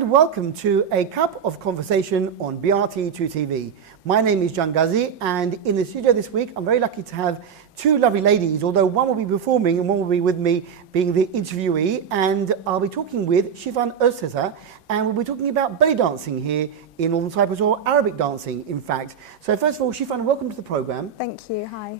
and welcome to A Cup of Conversation on BRT2 TV. My name is John Ghazi, and in the studio this week I'm very lucky to have two lovely ladies, although one will be performing and one will be with me being the interviewee, and I'll be talking with Shifan Özseza, and we'll be talking about belly dancing here in Northern Cyprus, or Arabic dancing in fact. So first of all, Shifan, welcome to the programme. Thank you, hi.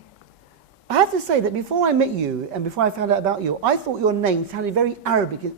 I have to say that before I met you and before I found out about you, I thought your name sounded very Arabic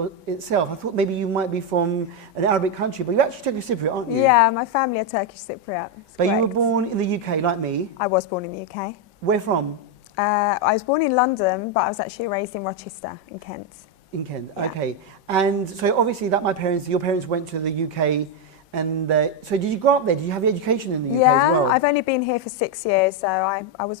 itself. I thought maybe you might be from an Arabic country, but you're actually Turkish Cypriot, aren't you? Yeah, my family are Turkish Cypriot. But you were born in the UK, like me? I was born in the UK. Where from? I was born in London, but I was actually raised in Rochester, in Kent. In Kent, Yeah. okay. And so obviously that your parents went to the UK, and so did you grow up there? Did you have your education in the UK as well? Yeah, I've only been here for 6 years, so I was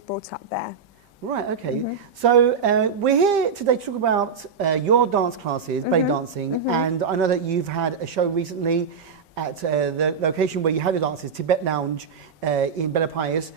brought up there. Right, okay. So we're here today to talk about your dance classes, belly dancing, and I know that you've had a show recently at the location where you have your dances, Tibet Lounge in Bella Pius.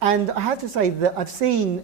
And I have to say that I've seen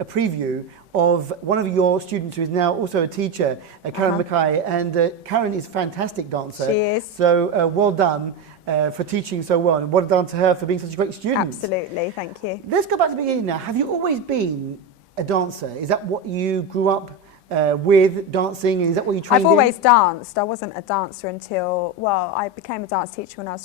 a preview of one of your students who is now also a teacher, Karen Mackay, and Karen is a fantastic dancer. She is. So well done. For teaching so well, and well done to her for being such a great student. Absolutely, thank you. Let's go back to the beginning now. Have you always been a dancer? Is that what you grew up with, dancing? Is that what you trained in? I've always danced. I wasn't a dancer until, well, I became a dance teacher when I was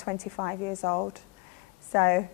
25 years old. So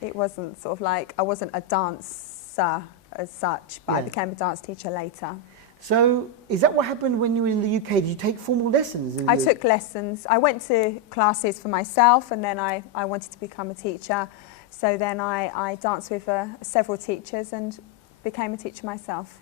it wasn't sort of like, I wasn't a dancer as such, but I became a dance teacher later. So, is that what happened when you were in the UK? Did you take formal lessons? I took lessons. I went to classes for myself, and then I wanted to become a teacher. So then I danced with several teachers and became a teacher myself.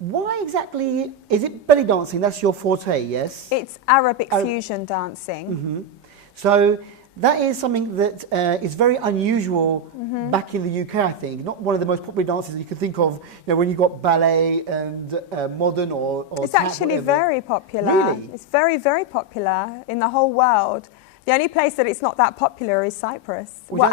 Why exactly, is it belly dancing? That's your forte, yes? It's Arabic fusion dancing. So, that is something that is very unusual back in the UK, I think. Not one of the most popular dances you could think of, you know, when you've got ballet and modern or It's tap, actually whatever. very popular. Really? It's very, very popular in the whole world. The only place that it's not that popular is Cyprus. Well,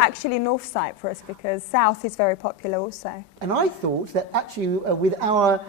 actually North Cyprus, because South is very popular also. And I thought that actually with our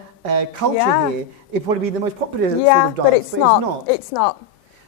culture here, it'd probably be the most popular sort of dance, but it's not. It's not.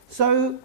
So,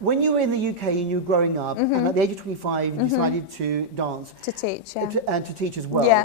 when you were in the UK and you were growing up, and at the age of 25, you decided to dance. To teach, yeah. And to teach as well. Yeah.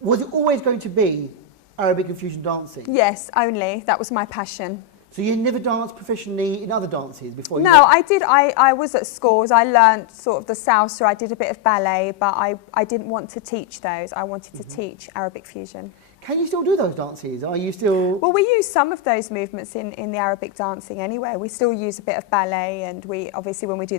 Was it always going to be Arabic and fusion dancing? Yes, only. That was my passion. So you never danced professionally in other dances before? No, I did. I was at schools. I learnt sort of the salsa. I did a bit of ballet, but I didn't want to teach those. I wanted to teach Arabic fusion. Can you still do those dances? Are you still... Well, we use some of those movements in the Arabic dancing anyway. We still use a bit of ballet, and we obviously when we do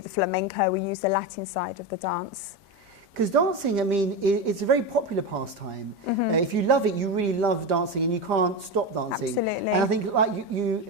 the flamenco, we use the Latin side of the dance. Because dancing, I mean, it's a very popular pastime. If you love it, you really love dancing and you can't stop dancing. Absolutely. And I think like you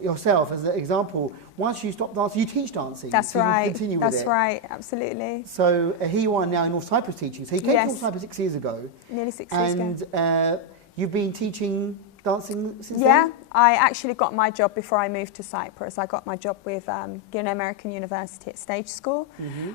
yourself, as an example, once you stop dancing, you teach dancing. That's so you right. continue with That's right, absolutely. So here you are now in North Cyprus teaching. So you came to Yes. North Cyprus 6 years ago. Nearly 6 years ago. And you've been teaching dancing since then? Yeah, I actually got my job before I moved to Cyprus. I got my job with American University at Stage School.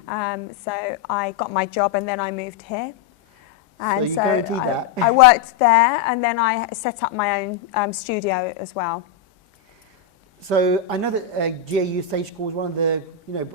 So I got my job and then I moved here. And so you guaranteed that? I worked there, and then I set up my own studio as well. So I know that GAU Stage School is one of the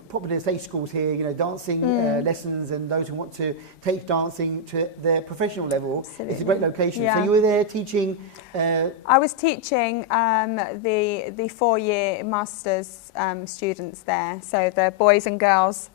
popular stage schools here. You know, dancing lessons, and those who want to take dancing to their professional level. Absolutely. It's a great location. Yeah. So you were there teaching. I was teaching the 4-year masters students there. So the boys and girls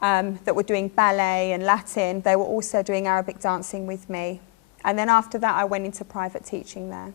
that were doing ballet and Latin, they were also doing Arabic dancing with me. And then after that, I went into private teaching there.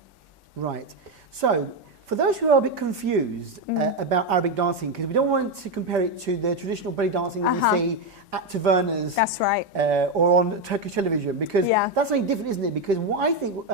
Right. So, for those who are a bit confused about Arabic dancing, because we don't want to compare it to the traditional belly dancing that we see at tavernas. That's right. Or on Turkish television, because that's something different, isn't it? Because what I think,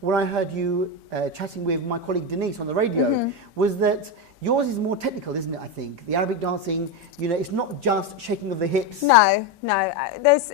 when I heard you chatting with my colleague Denise on the radio, was that yours is more technical, isn't it, I think? The Arabic dancing, you know, it's not just shaking of the hips. No, no. There's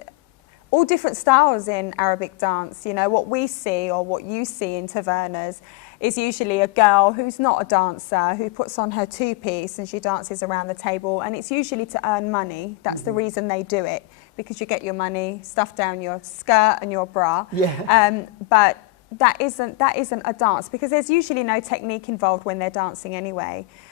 all different styles in Arabic dance. You know, what we see or what you see in tavernas is usually a girl who's not a dancer, who puts on her two-piece and she dances around the table, and it's usually to earn money. That's the reason they do it, because you get your money stuffed down your skirt and your bra. Yeah. But that isn't a dance, because there's usually no technique involved when they're dancing anyway.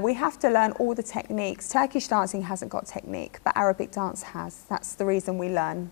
We have to learn all the techniques. Turkish dancing hasn't got technique, but Arabic dance has. That's the reason we learn.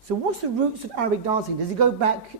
So what's the roots of Arabic dancing? Does it go back,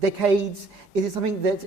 decades? Is it something that,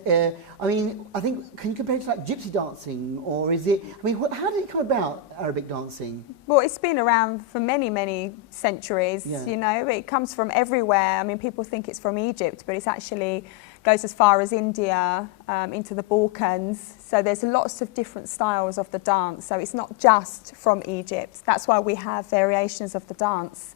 I think, can you compare it to like gypsy dancing? Or is it, how did it come about, Arabic dancing? Well, it's been around for many, many centuries, It comes from everywhere. I mean, people think it's from Egypt, but it's actually goes as far as India, into the Balkans. So there's lots of different styles of the dance. So it's not just from Egypt. That's why we have variations of the dance.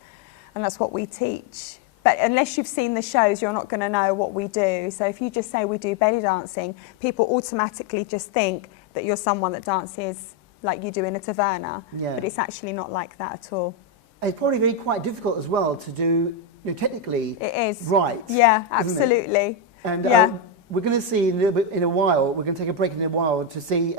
And that's what we teach. But unless you've seen the shows, you're not going to know what we do. So if you just say we do belly dancing, people automatically just think that you're someone that dances like you do in a taverna. Yeah. But it's actually not like that at all. It's probably quite difficult as well to do, technically. It is. Right. Yeah, absolutely. And yeah. We're going to see in a while, we're going to take a break in a while to see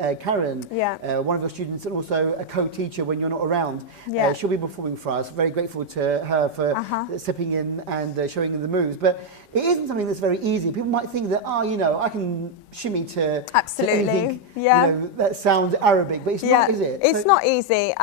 Karen, one of your students and also a co-teacher when you're not around. Yeah. She'll be performing for us. Very grateful to her for stepping in and showing them the moves. But it isn't something that's very easy. People might think that, I can shimmy to anything that sounds Arabic, but it's not, is it? It's not easy,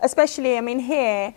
especially, here,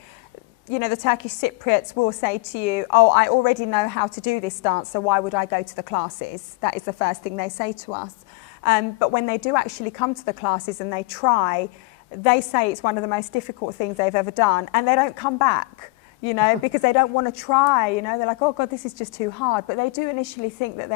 the Turkish Cypriots will say to you, I already know how to do this dance, so why would I go to the classes? That is the first thing they say to us. But when they do actually come to the classes and they try, they say it's one of the most difficult things they've ever done, and they don't come back, because they don't want to try, They're like, oh God, this is just too hard. But they do initially think that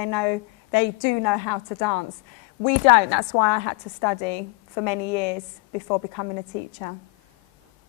they do know how to dance. We don't. That's why I had to study for many years before becoming a teacher.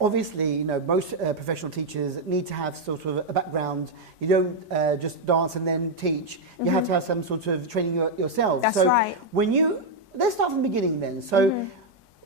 Obviously, most professional teachers need to have sort of a background. You don't just dance and then teach. You have to have some sort of training yourself. That's right. Let's start from the beginning then. So,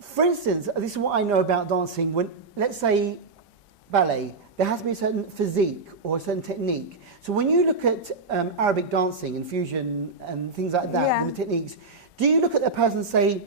for instance, this is what I know about dancing. When, let's say, ballet, there has to be a certain physique or a certain technique. So when you look at Arabic dancing and fusion and things like that, and the techniques, do you look at the person and say,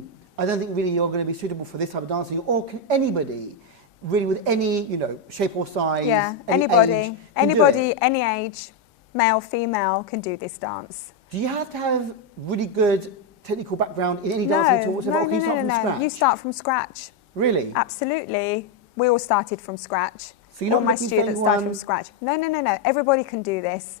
I don't think really you're going to be suitable for this type of dancing, or can anybody, really with any, shape or size, anybody, any age, male, female, can do this dance. Do you have to have really good technical background in any dancing at all? Can you start from scratch? You start from scratch. Really? Absolutely. We all started from scratch. So you're all my students start from scratch. No. Everybody can do this.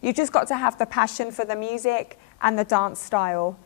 You've just got to have the passion for the music and the dance style.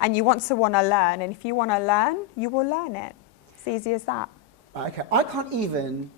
And you want to learn, and if you want to learn, you will learn it. It's easy as that. Okay, I can't even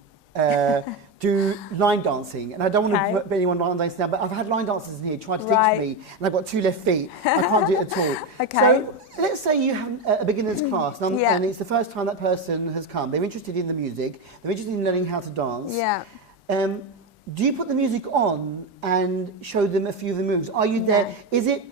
do line dancing, and I don't want to put anyone line dancing now, but I've had line dancers in here try to teach me, and I've got 2 left feet. I can't do it at all. Okay. So let's say you have a beginner's class, and it's the first time that person has come. They're interested in the music. They're interested in learning how to dance. Yeah. Do you put the music on and show them a few of the moves? Are you there? Is it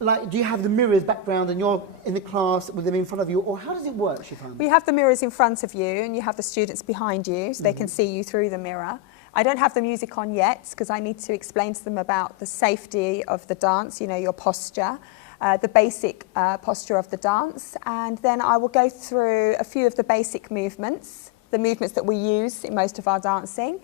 like, do you have the mirrors background and you're in the class with them in front of you, or how does it work, Shifan? We have the mirrors in front of you and you have the students behind you so they can see you through the mirror. I don't have the music on yet because I need to explain to them about the safety of the dance, your posture, the basic posture of the dance, and then I will go through a few of the basic movements, the movements that we use in most of our dancing,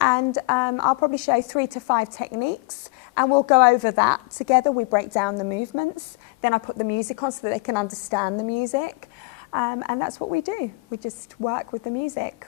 and I'll probably show 3 to 5 techniques. And we'll go over that together. We break down the movements. Then I put the music on so that they can understand the music. And that's what we do. We just work with the music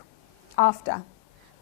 after.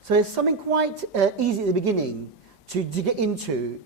So it's something quite easy at the beginning to get into,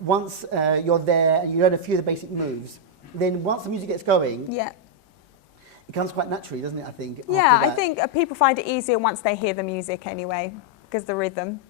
once you're there and you learn a few of the basic moves. Then once the music gets going, it comes quite naturally, doesn't it, I think? Yeah, I think people find it easier once they hear the music anyway, because the rhythm.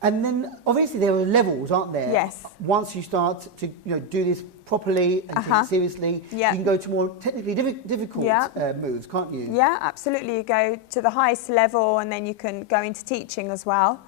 And then, obviously, there are levels, aren't there? Yes. Once you start to, do this properly and take it seriously, you can go to more technically difficult moves, can't you? Yeah, absolutely. You go to the highest level, and then you can go into teaching as well.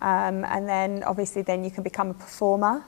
And then, obviously, then you can become a performer.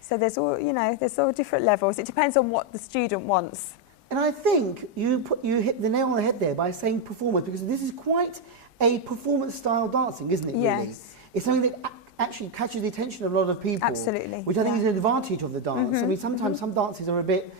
So there's all, there's all different levels. It depends on what the student wants. And I think you hit the nail on the head there by saying performance, because this is quite a performance-style dancing, isn't it, really? Yes. It's something that actually catches the attention of a lot of people. Absolutely. Which I think is an advantage of the dance. I mean, sometimes some dances are a bit,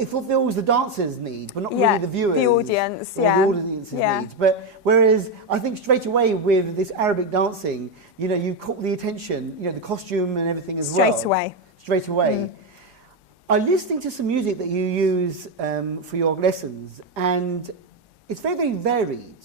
it fulfills the dancer's need, but not Yeah, really the viewers. the audience, or yeah. the audience's Yeah. needs. But whereas I think straight away with this Arabic dancing, you know, you caught the attention, you know, the costume and everything as well. Straight away. I'm listening to some music that you use for your lessons, and it's very, very varied.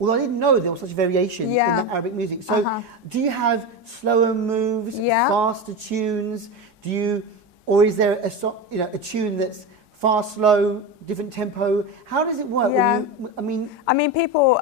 Although I didn't know there was such variation in that Arabic music. So do you have slower moves, faster tunes? Do you, or is there a tune that's fast, slow, different tempo? How does it work? Yeah. When I mean, people,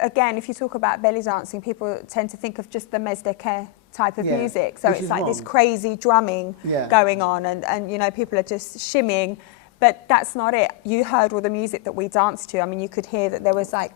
again, if you talk about belly dancing, people tend to think of just the mezdeke type of music. So it's like this crazy drumming going on, and you know, people are just shimmying. But that's not it. You heard all the music that we danced to. I mean, you could hear that there was like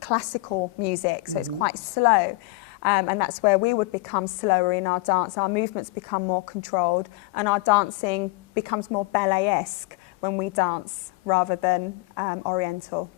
classical music, so it's quite slow. And that's where we would become slower in our dance. Our movements become more controlled, and our dancing becomes more ballet-esque when we dance rather than oriental.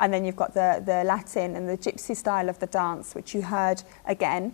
And then you've got the Latin and the gypsy style of the dance, which you heard again.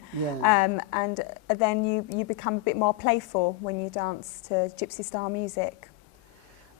And then you become a bit more playful when you dance to gypsy style music.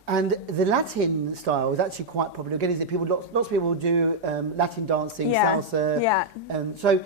And the Latin style is actually quite popular. Again, is it people? Lots of people do Latin dancing, salsa. So,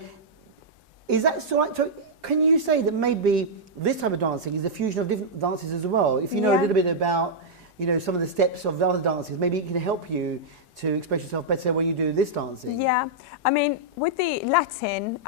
is that so? So, can you say that maybe this type of dancing is a fusion of different dances as well? If you know a little bit about, you know, some of the steps of the other dances, maybe it can help you to express yourself better when you do this dancing. Yeah, I mean, with the Latin.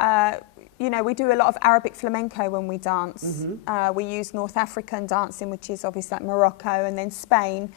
You know, we do a lot of Arabic flamenco when we dance. We use North African dancing, which is obviously like Morocco, and then Spain,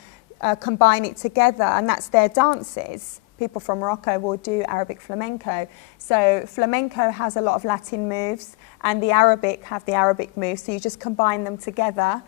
combine it together, and that's their dances. People from Morocco will do Arabic flamenco. So flamenco has a lot of Latin moves, and the Arabic have the Arabic moves, so you just combine them together,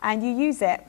and you use it.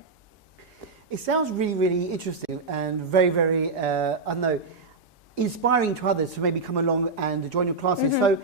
It sounds really, really interesting, and very, very, I don't know, inspiring to others to maybe come along and join your classes. So,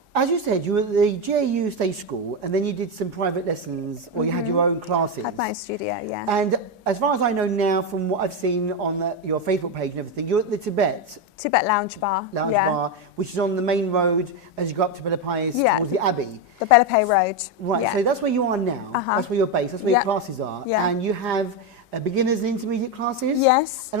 as you said, you were at the GAU Stage School, and then you did some private lessons, or you had your own classes. Had my own studio, yeah. And as far as I know now, from what I've seen on your Facebook page and everything, you're at the Tibet Lounge Bar. Bar, which is on the main road as you go up to Bella Pais towards the Abbey. The Bella Pais Road. Right, so that's where you are now. That's where you're based, that's where your classes are. And you have beginners and intermediate classes? Yes. And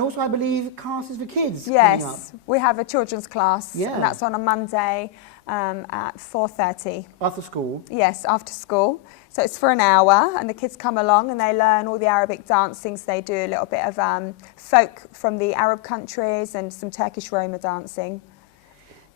also, I believe, classes for kids coming up. Yes, we have a children's class, and that's on a Monday at 4:30. After school? Yes, after school. So it's for an hour, and the kids come along and they learn all the Arabic dancings. They do a little bit of folk from the Arab countries and some Turkish Roma dancing.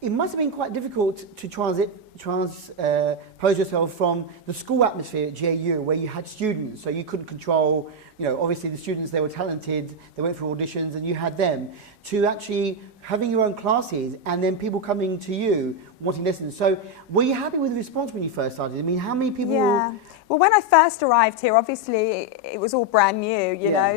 It must have been quite difficult to transpose yourself from the school atmosphere at GAU, where you had students, so you couldn't control, you know, obviously the students, they were talented, they went through auditions and you had them, to actually having your own classes and then people coming to you wanting lessons. So were you happy with the response when you first started? I mean, how many people... Yeah. Well, when I first arrived here, obviously it was all brand new, you know,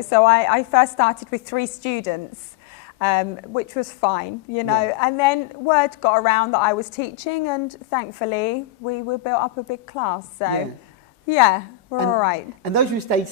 so I first started with 3 students. Which was fine, you know, and then word got around that I was teaching, and thankfully we built up a big class, so we're all right. And those who stayed?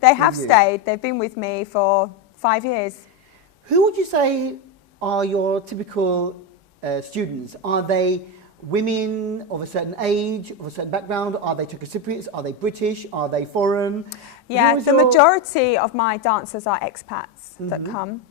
They have stayed, they've been with me for 5 years. Who would you say are your typical students? Are they women of a certain age, of a certain background? Are they Turkish Cypriots? Are they British? Are they foreign? Yeah, the majority of my dancers are expats that come.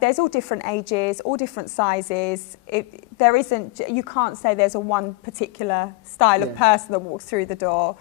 There's all different ages, all different sizes. There isn't, you can't say there's a one particular style of person that walks through the door.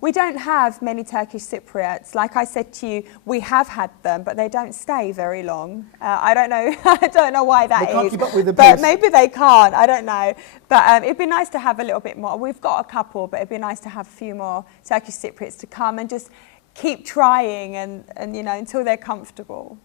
We don't have many Turkish Cypriots. Like I said to you, we have had them, but they don't stay very long. I don't know. I don't know why that is. They can't keep up with the pace. But pace. maybe they can't. I don't know. But it'd be nice to have a little bit more. We've got a couple, but it'd be nice to have a few more Turkish Cypriots to come and just keep trying and you know, until they're comfortable.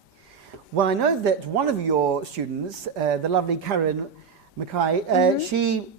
Well, I know that one of your students, the lovely Karen Mackay, she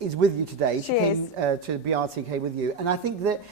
is with you today. She came to BRTK with you. And I think that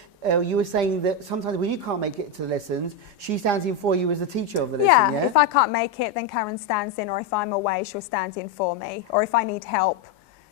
you were saying that sometimes when you can't make it to the lessons, she stands in for you as the teacher of the lesson, yeah? If I can't make it, then Karen stands in, or if I'm away, she'll stand in for me. Or if I need help,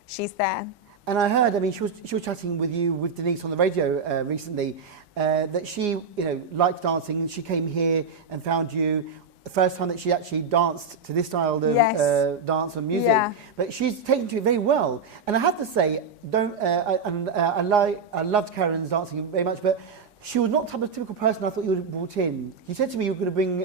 she's there. And I heard, I mean, she was chatting with you, with Denise on the radio recently, that she, you know, liked dancing. She came here and found you. The first time that she actually danced to this style of dance and music, but she's taken to it very well. And I have to say, I loved Karen's dancing very much, but she was not the type of typical person I thought you would have brought in. You said to me you were going to bring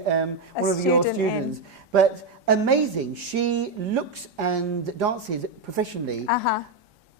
one of your students, but amazing. She looks and dances professionally.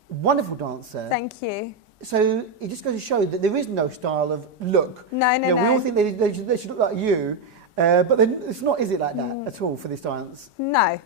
Wonderful dancer. Thank you. So it just goes to show that there is no style of look. No. We all think they should look like you, but then it's not, is it, like that at all for this dance? No.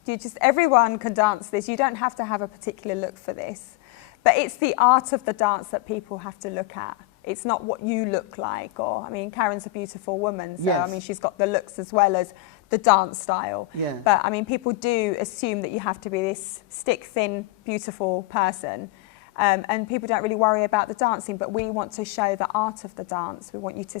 Everyone can dance this. You don't have to have a particular look for this. But it's the art of the dance that people have to look at. It's not what you look like. Karen's a beautiful woman, so yes. she's got the looks as well as the dance style. Yeah. But people do assume that you have to be this stick-thin, beautiful person. And people don't really worry about the dancing, but we want to show the art of the dance. We want you to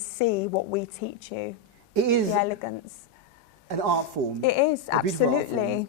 see what we teach you. It is the elegance. An art form. It is, absolutely.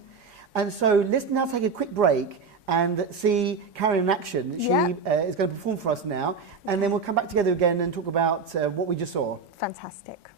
And so let's now take a quick break and see Karen in action. She is going to perform for us now, and then we'll come back together again and talk about what we just saw. Fantastic.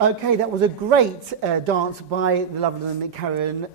Okay, that was a great dance by the lovely Karen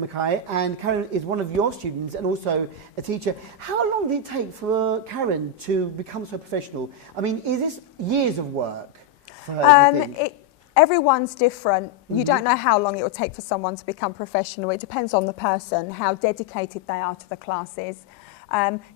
Mackay, and Karen is one of your students and also a teacher. How long did it take for Karen to become so professional? I mean, is this years of work for her, do you think? Everyone's different. You don't know how long it will take for someone to become professional. It depends on the person, how dedicated they are to the classes.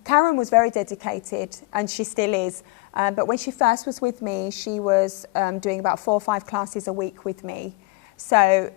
Karen was very dedicated, and she still is. But when she first was with me, she was doing about 4 or 5 classes a week with me. So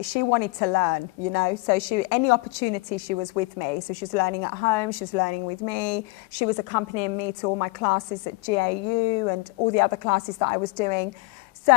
she wanted to learn, you know. So any opportunity, she was with me. So she was learning at home, she was learning with me. She was accompanying me to all my classes at GAU and all the other classes that I was doing. So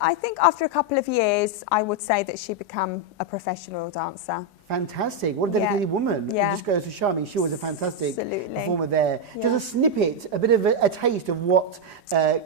I think after a couple of years, I would say that she became a professional dancer. Fantastic. What a dedicated woman. Yeah. It just goes to show, I mean, she was a fantastic Absolutely. performer there. Yeah. Just a snippet, a bit of a taste of what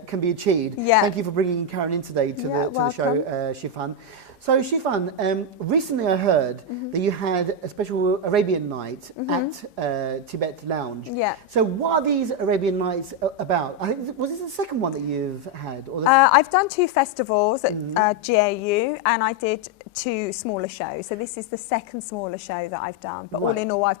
can be achieved. Yeah. Thank you for bringing Karen in today to the show, Shifan. So, Shifan, recently I heard that you had a special Arabian night at Tibet Lounge. Yeah. So what are these Arabian nights about? I think, was this the second one that you've had? Or I've done 2 festivals at GAU, and I did 2 smaller shows. So this is the second smaller show that I've done. But all in all, I've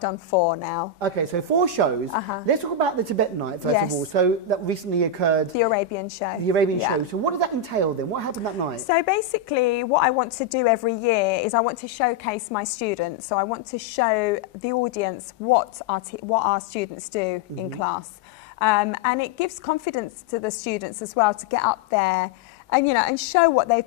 done 4 now. Okay, so 4 shows. Let's talk about the Tibet night, first of all. So that recently occurred. The Arabian show. The Arabian show. So what did that entail then? What happened that night? So basically, what I want to do every year is I want to showcase my students. So I want to show the audience what our students do in class. And it gives confidence to the students as well to get up there and, you know, and show what they've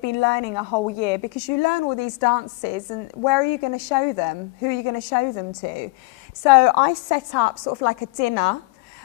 been learning a whole year, because you learn all these dances and where are you going to show them? Who are you going to show them to? So I set up sort of like a dinner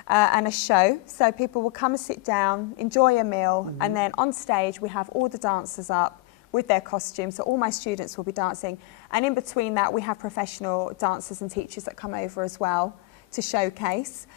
and a show. So people will come and sit down, enjoy a meal, and then on stage we have all the dancers up with their costumes. So all my students will be dancing. And in between that, we have professional dancers and teachers that come over as well to showcase,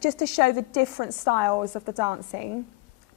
just to show the different styles of the dancing,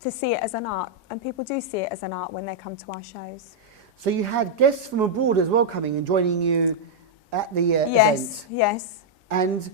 to see it as an art. And people do see it as an art when they come to our shows. So you had guests from abroad as well coming and joining you at the event? Yes. And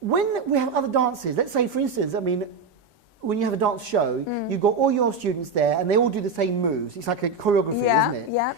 when we have other dances, let's say for instance, I mean, when you have a dance show, you've got all your students there and they all do the same moves. It's like a choreography, isn't it? Yeah.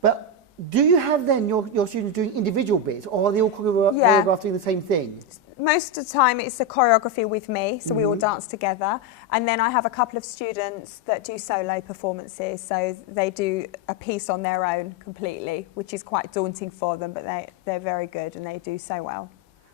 But do you have then your students doing individual bits, or are they all choreographed doing the same thing? Most of the time it's a choreography with me, so we all dance together. And then I have a couple of students that do solo performances, so they do a piece on their own completely, which is quite daunting for them, but they're very good and they do so well.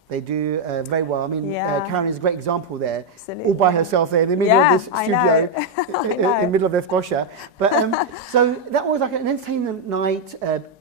They do very well. I mean, Karen is a great example there. Absolutely. All by herself there in the middle of this studio, in the middle of their Scotia. But so that was like an entertainment night,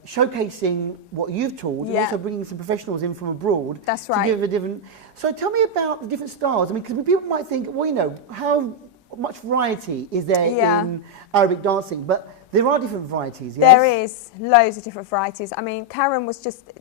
showcasing what you've taught, and also bringing some professionals in from abroad. That's right. To give a different. So tell me about the different styles. I mean, because people might think, well, you know, how much variety is there in Arabic dancing? But there are different varieties, yes? There is loads of different varieties. I mean, Karen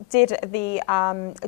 did the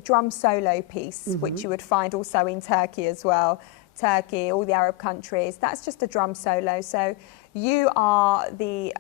drum solo piece, which you would find also in Turkey as well. Turkey, all the Arab countries. That's just a drum solo. So you are the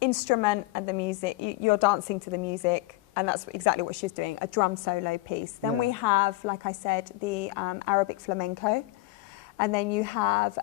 instrument and the music. You're dancing to the music, and that's exactly what she's doing, a drum solo piece. Then we have, like I said, the Arabic flamenco. And then you have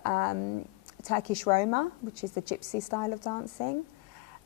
Turkish Roma, which is the gypsy style of dancing.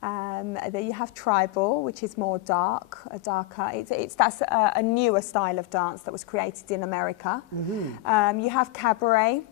Then you have tribal, which is more darker. That's a newer style of dance that was created in America. You have cabaret.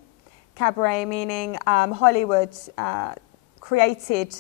Cabaret meaning Hollywood created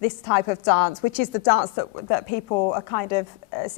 this type of dance, which is the dance that people are kind of,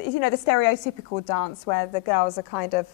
you know, the stereotypical dance where the girls are kind of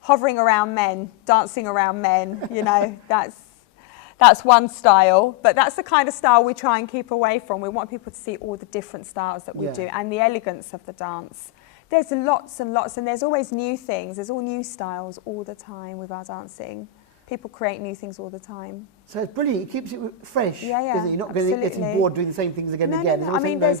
hovering around men, dancing around men, you know, that's one style, but that's the kind of style we try and keep away from. We want people to see all the different styles that we do and the elegance of the dance. There's lots and lots, and there's always new things. There's all new styles all the time with our dancing. People create new things all the time. So it's brilliant. It keeps it fresh, isn't it? You're not going to get bored doing the same things again and again. No. I mean, there's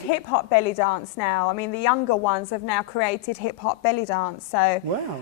hip-hop belly dance now. I mean, the younger ones have now created hip-hop belly dance. So,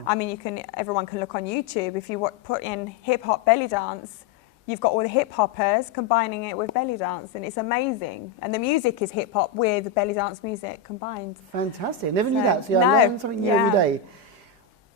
I mean, everyone can look on YouTube. If you put in hip-hop belly dance, you've got all the hip-hoppers combining it with belly dance, and it's amazing. And the music is hip-hop with belly dance music combined. Fantastic. Never knew that. So I learn something new every day.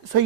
So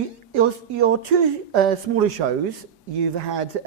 your 2 smaller shows, you've had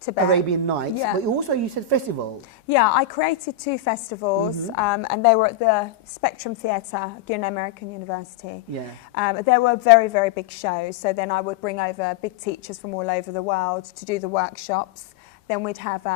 Tibet. Arabian Nights, Yeah. but also you said festival. Yeah, I created 2 festivals, and they were at the Spectrum Theatre, Guinea American University. Yeah. They were very, very big shows, so then I would bring over big teachers from all over the world to do the workshops. Then we'd have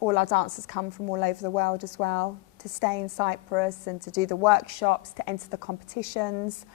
all our dancers come from all over the world as well to stay in Cyprus and to do the workshops, to enter the competitions.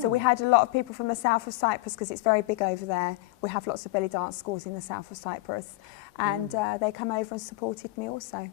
So we had a lot of people from the south of Cyprus because it's very big over there. We have lots of belly dance schools in the south of Cyprus, and they come over and supported me also.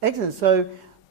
Excellent. So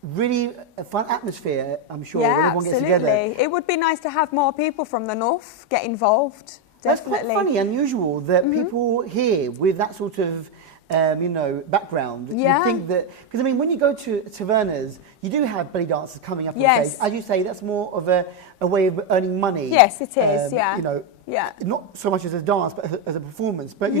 really a fun atmosphere, I'm sure, Yeah, when everyone gets together. absolutely. It would be nice to have more people from the north get involved. Definitely. That's quite funny, unusual that people here with that sort of background, Yeah. you think that, because I mean, when you go to tavernas, you do have belly dancers coming up on Yes. stage. As you say, that's more of a way of earning money. Yes, it is, yeah. You know, Yeah. not so much as a dance, but as a performance. But you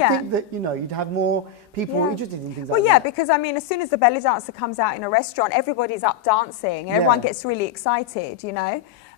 Yeah. think that, you'd have more people Yeah. interested in things Well, like yeah, that. because I mean, as soon as the belly dancer comes out in a restaurant, everybody's up dancing, and everyone Yeah. gets really excited,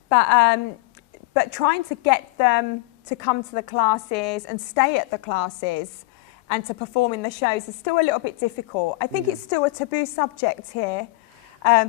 But trying to get them to come to the classes and stay at the classes and to perform in the shows is still a little bit difficult. I think it's still a taboo subject here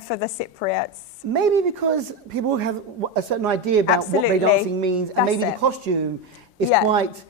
for the Cypriots. Maybe because people have a certain idea about what belly Absolutely. dancing means, and That's maybe it. the costume is Yeah. quite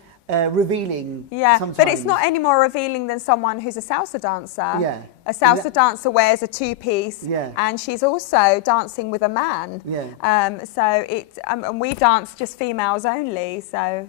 revealing Yeah, sometimes. but it's not any more revealing than someone who's a salsa dancer. Yeah. A salsa Exact- dancer wears a 2-piece, Yeah. and she's also dancing with a man. Yeah. So and we dance just females only. So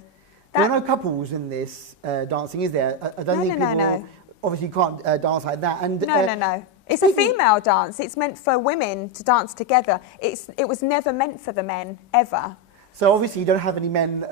There are no couples in this dancing, is there? I don't think people... No. Obviously, you can't dance like that. And No. It's a female dance. It's meant for women to dance together. It was never meant for the men ever. So obviously, you don't have any men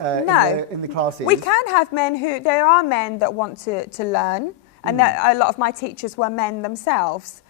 in the classes. We can have men there are men that want to learn, and a lot of my teachers were men themselves,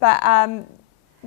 but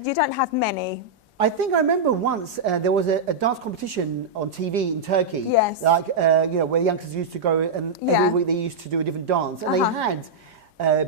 you don't have many. I think I remember once there was a dance competition on TV in Turkey. Yes. Like, where youngsters used to go and every week they used to do a different dance. And they had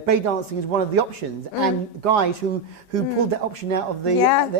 belly dancing as one of the options, and guys who pulled that option out of the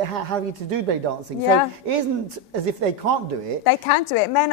having to do belly dancing. Yeah. So it isn't as if they can't do it. They can do it. Men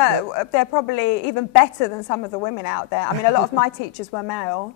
they're probably even better than some of the women out there. I mean, a lot of my teachers were male.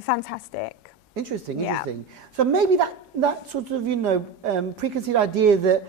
Fantastic. Interesting. Yeah. So maybe that sort of, preconceived idea that,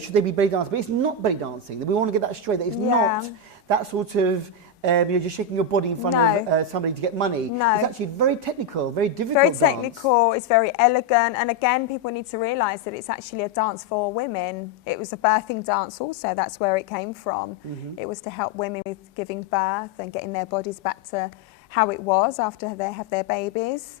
should they be belly dancing? But it's not belly dancing. We want to get that straight, that it's not that sort of, just shaking your body in front of somebody to get money. No. It's actually very technical, very difficult Very dance. technical, it's very elegant, and again, people need to realise that it's actually a dance for women. It was a birthing dance also, that's where it came from. It was to help women with giving birth and getting their bodies back to how it was after they have their babies.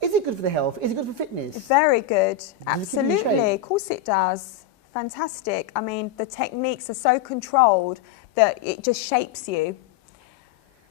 Is it good for the health? Is it good for fitness? Very good, Does it keep you in absolutely, shape? of course it does. Fantastic. I mean, the techniques are so controlled that it just shapes you.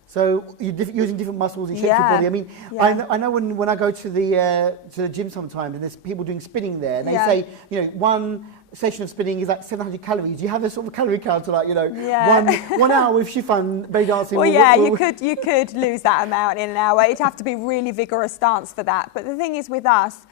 So you're using different muscles and shapes your body. I mean, I know when I go to the gym sometimes, and there's people doing spinning there, and they say, one session of spinning is like 700 calories. You have a sort of calorie counter, like, 1 hour with Shifan belly dancing. Well, you could lose that amount in an hour. It'd have to be really vigorous dance for that. But the thing is with us,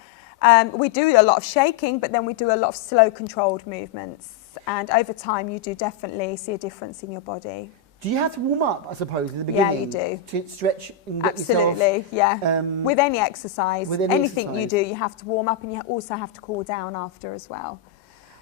we do a lot of shaking, but then we do a lot of slow controlled movements. And over time, you do definitely see a difference in your body. Do you have to warm up, I suppose, in the beginning? Yeah, you do. To stretch and get Absolutely, yourself... with any exercise, with any anything exercise. you do, you have to warm up, and you also have to cool down after as well.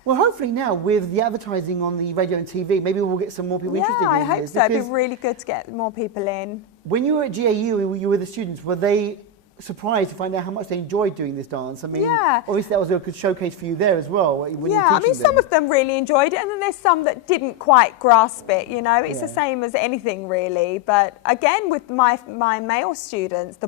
Well, hopefully now, with the advertising on the radio and TV, maybe we'll get some more people interested in Yeah, this. I hope so. It'd be really good to get more people in. When you were at GAU, you were the students, were they surprised to find out how much they enjoyed doing this dance? I mean, obviously that was a good showcase for you there as well. When you were I mean, teaching some them. of them really enjoyed it, and then there's some that didn't quite grasp it, It's the same as anything, really. But again, with my male students, the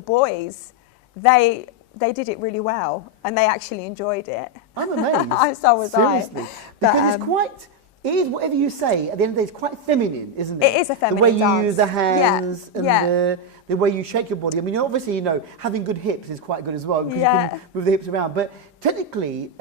boys, they did it really well, and they actually enjoyed it. I'm amazed. So was Seriously. I. Because it's quite... It is, whatever you say, at the end of the day, it's quite feminine, isn't it? It is a feminine The way you dance. use the hands and Yeah. the way you shake your body. I mean, obviously, having good hips is quite good as well, because you can move the hips around. But technically,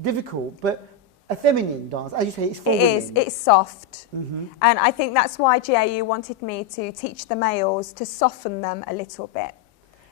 difficult, but a feminine dance. As you say, it's for women. It is. It's soft. And I think that's why GAU wanted me to teach the males to soften them a little bit.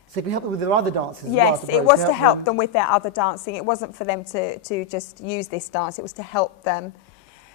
So it can help them with their other dances as well, I Yes, suppose, it was to help them with their other dancing. It wasn't for them to just use this dance. It was to help them,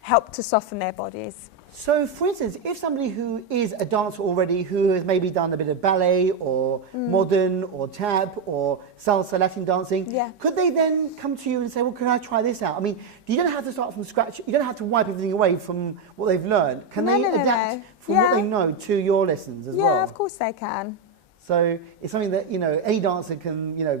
help to soften their bodies. So, for instance, if somebody who is a dancer already, who has maybe done a bit of ballet or modern or tap or salsa, Latin dancing, could they then come to you and say, well, can I try this out? I mean, you don't have to start from scratch. You don't have to wipe everything away from what they've learned. Can they adapt from what they know to your lessons as well? Yeah, of course they can. So it's something that, you know, any dancer can, you know...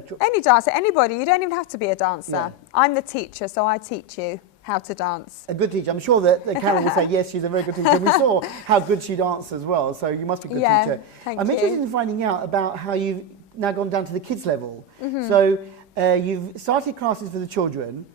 Any dancer, anybody. You don't even have to be a dancer. Yeah. I'm the teacher, so I teach you how to dance. A good teacher. I'm sure that Karen will say, yes, she's a very good teacher. We saw how good she danced as well, so you must be a good teacher. Thank I'm interested in finding out about how you've now gone down to the kids level. So you've started classes for the children.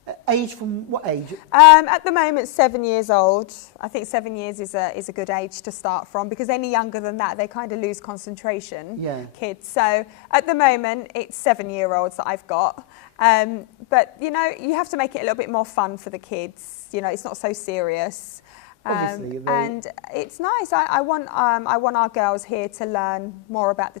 Age from what age? At the moment, 7 years old. I think 7 years is a good age to start from, because any younger than that, they kind of lose concentration, kids. So at the moment, it's 7-year-olds that I've got. But, you know, you have to make it a little bit more fun for the kids. You know, it's not so serious. And it's nice. I want our girls here to learn more about the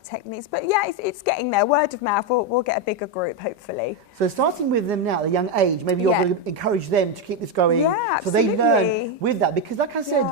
techniques. But yeah, it's getting there. Word of mouth. We'll get a bigger group, hopefully. So starting with them now at a young age, maybe you're going to encourage them to keep this going. Yeah, absolutely. So they learn with that. Because like I said,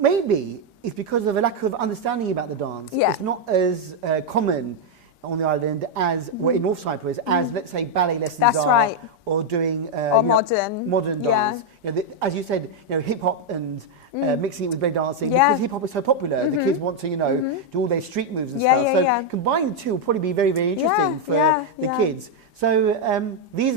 maybe it's because of a lack of understanding about the dance. It's not as common on the island as in North Cyprus as, let's say, ballet lessons are, or doing or modern dance. You know, as you said, you know, hip hop and mixing it with belly dancing, because hip hop is so popular. The kids want to, you know, do all their street moves and stuff. So combining the two will probably be very, very interesting for the kids. So these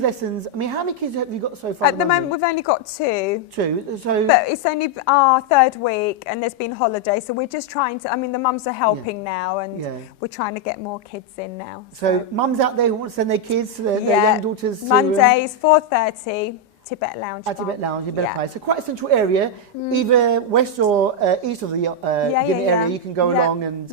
lessons, I mean, how many kids have you got so far? At the moment, we've only got 2. 2. So, but it's only our 3rd week, and there's been holidays, so we're just trying to. I mean, the mums are helping now, and we're trying to get more kids in now. So mums out there who want to send their kids, their young daughters, to Mondays 4:30. Tibet Lounge. Tibet Lounge in Better Place. So quite a central area, either west or east of the area. You can go along and...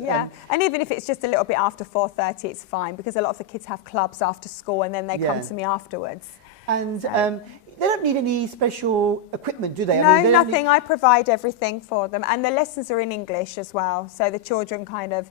and even if it's just a little bit after 4:30, it's fine, because a lot of the kids have clubs after school and then they come to me afterwards. And they don't need any special equipment, do they? No, I mean, nothing. I provide everything for them. And the lessons are in English as well. So the children kind of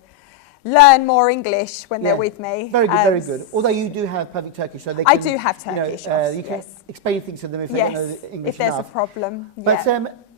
learn more English when they're with me. Very good, very good. Although you do have perfect Turkish, so they can... I do have Turkish, you can explain things to them if they don't know the English if there's enough. a problem. But,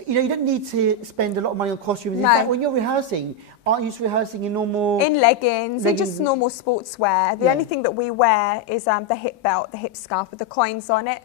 you know, you don't need to spend a lot of money on costumes. In fact, when you're rehearsing, aren't you just rehearsing in normal... In leggings, in just normal sportswear. The only thing that we wear is the hip belt, the hip scarf with the coins on it.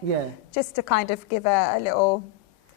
Just to kind of give a little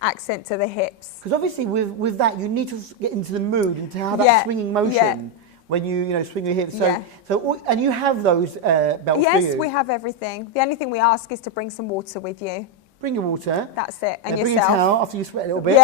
accent to the hips. Because obviously with that, you need to get into the mood and to have that swinging motion. When you swing your hips. And you have those belts, Yes, do you? We have everything. The only thing we ask is to bring some water with you. Bring your water. That's it, and bring yourself. Bring a towel after you sweat a little bit.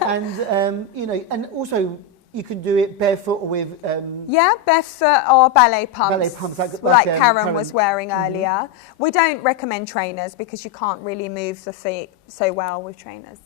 And, you know, and also you can do it barefoot or with... barefoot or ballet pumps. Ballet pumps, like Karen was wearing earlier. We don't recommend trainers because you can't really move the feet so well with trainers.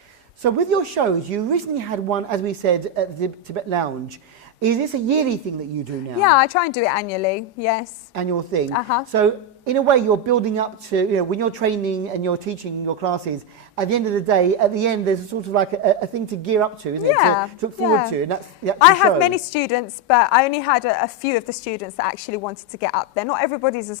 So with your shows, you recently had one, as we said, at the Tibet Lounge. Is this a yearly thing that you do now? Yeah, I try and do it annually, yes. Annual thing. So in a way, you're building up to, you know, when you're training and you're teaching your classes, at the end of the day, at the end, there's sort of like a thing to gear up to, isn't it? To look forward to. And that's I have many students, but I only had a few of the students that actually wanted to get up there. Not everybody's as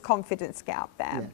confident to get up there.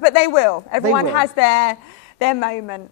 But they will. Everyone has their moment.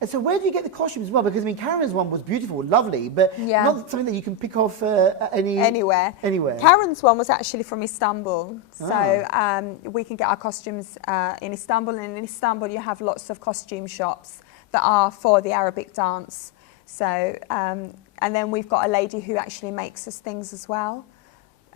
And so where do you get the costumes as well? Because, I mean, Karen's one was beautiful, lovely, but not something that you can pick off anywhere. Karen's one was actually from Istanbul. So we can get our costumes in Istanbul. And in Istanbul, you have lots of costume shops that are for the Arabic dance. So, and then we've got a lady who actually makes us things as well.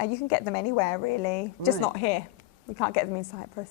You can get them anywhere, really, just not here. We can't get them in Cyprus.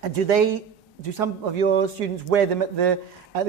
And do some of your students wear them at the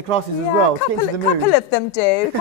classes as well? A couple of them do,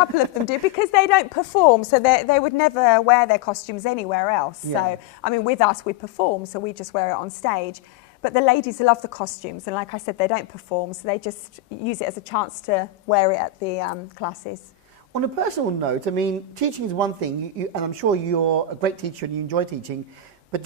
because they don't perform, so they would never wear their costumes anywhere else. So, I mean, with us, we perform, so we just wear it on stage. But the ladies love the costumes, and like I said, they don't perform, so they just use it as a chance to wear it at the classes. On a personal note, I mean, teaching is one thing, and I'm sure you're a great teacher and you enjoy teaching, but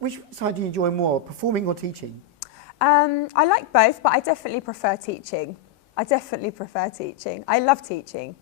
which side do you enjoy more, performing or teaching? I like both, but I definitely prefer teaching. I love teaching.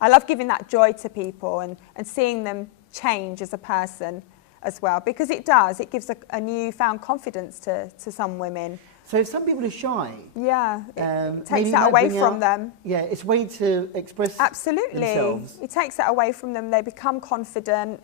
I love giving that joy to people and seeing them change as a person as well, because it does. It gives a newfound confidence to some women. So if some people are shy, it takes that away from them. Yeah, it's a way to express themselves. It takes that away from them. They become confident,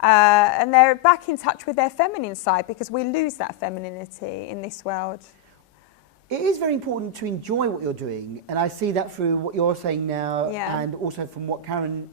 and they're back in touch with their feminine side, because we lose that femininity in this world. It is very important to enjoy what you're doing, and I see that through what you're saying now, and also from what Karen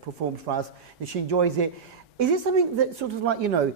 performs for us, and she enjoys it. Is it something that sort of like, you know,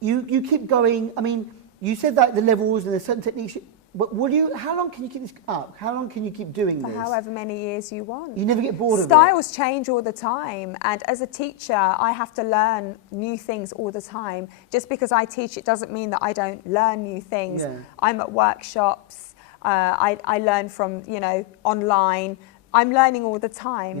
you keep going? I mean, you said that the levels and the certain techniques, but how long can you keep this up? How long can you keep doing this? For however many years you want. You never get bored of it? Styles change all the time, and as a teacher, I have to learn new things all the time. Just because I teach, it doesn't mean that I don't learn new things. Yeah. I'm at workshops, I learn from, you know, online. I'm learning all the time.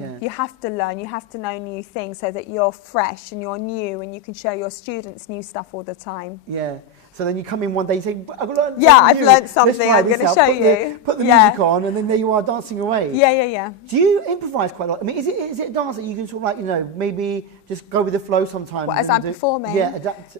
Yeah. You have to learn, you have to know new things so that you're fresh and you're new and you can show your students new stuff all the time. Yeah. So then you come in one day and say, I've learned I've learned something, I'm going to show you. Put the music on, and then there you are dancing away. Yeah. Do you improvise quite a lot? I mean, is it a dance that you can sort of like, you know, maybe just go with the flow sometimes? As I'm performing? Yeah, adapt.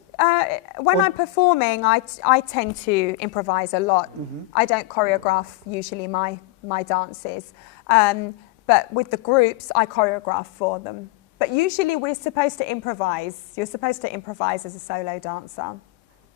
When I'm performing, I tend to improvise a lot. I don't choreograph usually my dances. But with the groups, I choreograph for them. But usually we're supposed to improvise. You're supposed to improvise as a solo dancer.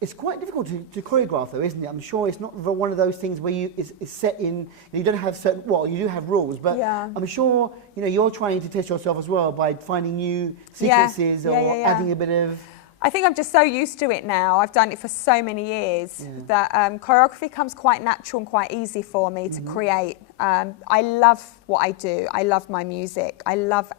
It's quite difficult to choreograph, though, isn't it? I'm sure it's not one of those things where it's set in. You don't have certain. Well, you do have rules, but I'm sure you're trying to test yourself as well by finding new sequences or adding a bit of. I think I'm just so used to it now. I've done it for so many years that choreography comes quite natural and quite easy for me to create. I love what I do. I love my music. I love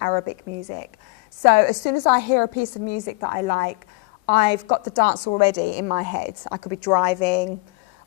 Arabic music. So as soon as I hear a piece of music that I like, I've got the dance already in my head. I could be driving,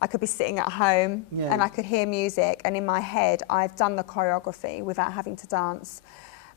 I could be sitting at home, and I could hear music, and in my head I've done the choreography without having to dance.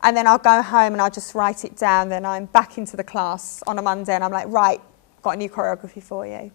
And then I'll go home and I'll just write it down, then I'm back into the class on a Monday and I'm like, right, got a new choreography for you.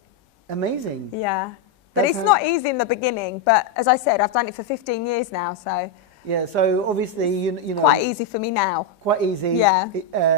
Amazing. Yeah. But it's not easy in the beginning, but as I said, I've done it for 15 years now, so. Yeah, so obviously, you know. Quite easy for me now. Quite easy. Yeah.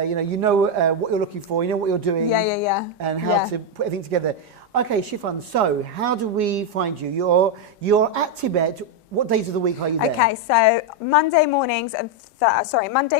You know what you're looking for, you know what you're doing. Yeah. And how to put everything together. Okay, Shifan, so how do we find you? You're at Tibet. What days of the week are you there? Okay, so Monday,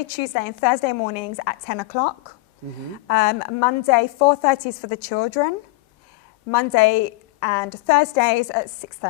Tuesday and Thursday mornings at 10 o'clock. Monday, 4:30 is for the children. Monday and Thursdays at 6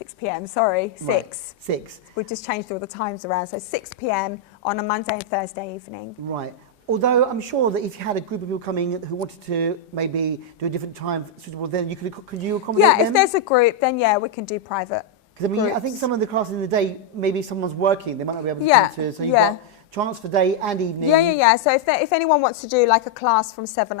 p.m, sorry, 6. Right. 6. We've just changed all the times around, so 6 p.m. on a Monday and Thursday evening. Right. Although I'm sure that if you had a group of people coming who wanted to maybe do a different time suitable, then could you accommodate them? Yeah, if there's a group, then we can do private. Because I mean, I think some of the classes in the day, maybe someone's working, they might not be able to come to, so you've got chance for day and evening. Yeah. So if anyone wants to do like a class from 7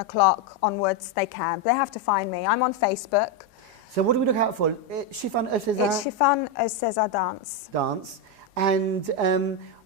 o'clock onwards, they can. They have to find me. I'm on Facebook. So what do we look out for? Shifan Özseza? It's Shifan Özseza Dance. Dance. And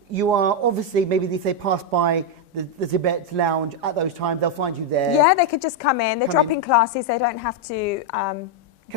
you are obviously, maybe if they pass by the Tibet lounge at those times, they'll find you there. Yeah, they could just come in. They're dropping classes. They don't have to Can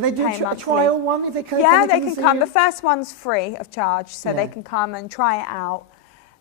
they do a trial one if they can? Yeah, they can come. The first one's free of charge, so they can come and try it out.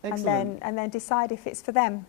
Excellent. and then decide if it's for them.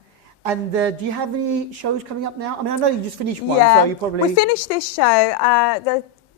And do you have any shows coming up now? I mean, I know you just finished one, so you probably... We finished this show.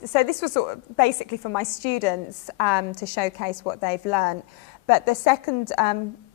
So this was sort of basically for my students to showcase what they've learned. But the second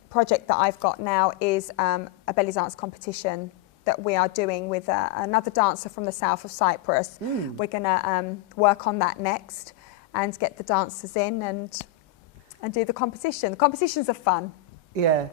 project that I've got now is a belly dance competition that we are doing with another dancer from the south of Cyprus. We're going to work on that next and get the dancers in and do the competition. The competitions are fun. Yeah,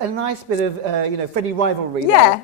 a nice bit of friendly rivalry. Yeah.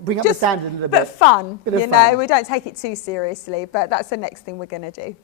Bring up the standard a little bit. But fun, bit of fun. We don't take it too seriously, but that's the next thing we're going to do.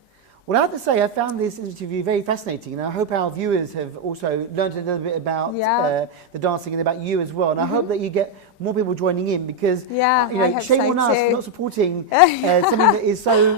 Well, I have to say, I found this interview very fascinating, and I hope our viewers have also learned a little bit about the dancing and about you as well. And I hope that you get more people joining in, because shame on us for not supporting something that is so,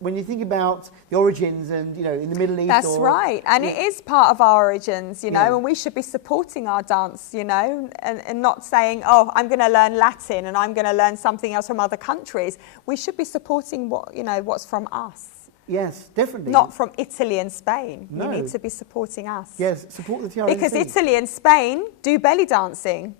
when you think about the origins and, in the Middle East. That's right. And it is part of our origins, and we should be supporting our dance, and not saying, oh, I'm going to learn Latin and I'm going to learn something else from other countries. We should be supporting what's from us. Yes, definitely. Not from Italy and Spain. No. You need to be supporting us. Yes, support the TRNC. Because Italy and Spain do belly dancing.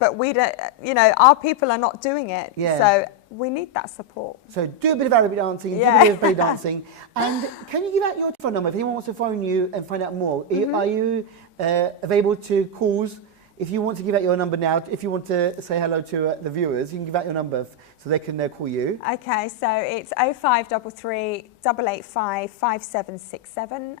but we don't, you know, our people are not doing it. Yeah. So we need that support. So do a bit of Arabic dancing, do a bit of belly dancing. And can you give out your phone number if anyone wants to phone you and find out more? Are you available to calls? If you want to give out your number now, if you want to say hello to the viewers, you can give out your number so they can call you. Okay, so it's 0533 885 5767,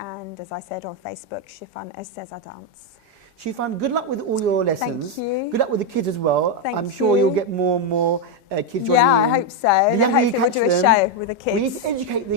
and as I said on Facebook, Shifan Özseza Dance. Shifan, good luck with all your lessons. Thank you. Good luck with the kids as well. Thank I'm sure you. you'll get more and more kids joining in. Yeah, I hope so. And hopefully we'll do a show with the kids. We need to educate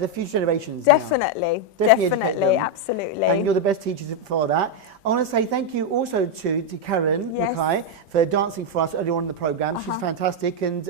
the future generations Definitely, now. definitely, absolutely. And you're the best teachers for that. I want to say thank you also to Karen Mackay for dancing for us earlier on in the programme. She's fantastic, and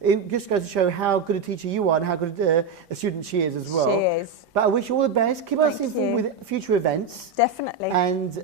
it just goes to show how good a teacher you are and how good a student she is as well. She is. But I wish you all the best. Keep us informed with future events. Definitely. And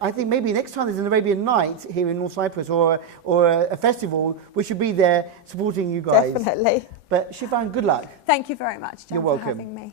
I think maybe next time there's an Arabian Night here in North Cyprus or a festival, we should be there supporting you guys. Definitely. But Shifan, good luck. Thank you very much, John, You're welcome. for having me.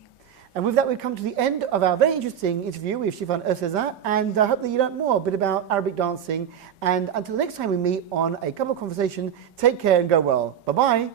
And with that, we've come to the end of our very interesting interview with Shifan Özseza, and I hope that you learnt more a bit about Arabic dancing. And until the next time we meet on a couple of conversation, take care and go well. Bye-bye.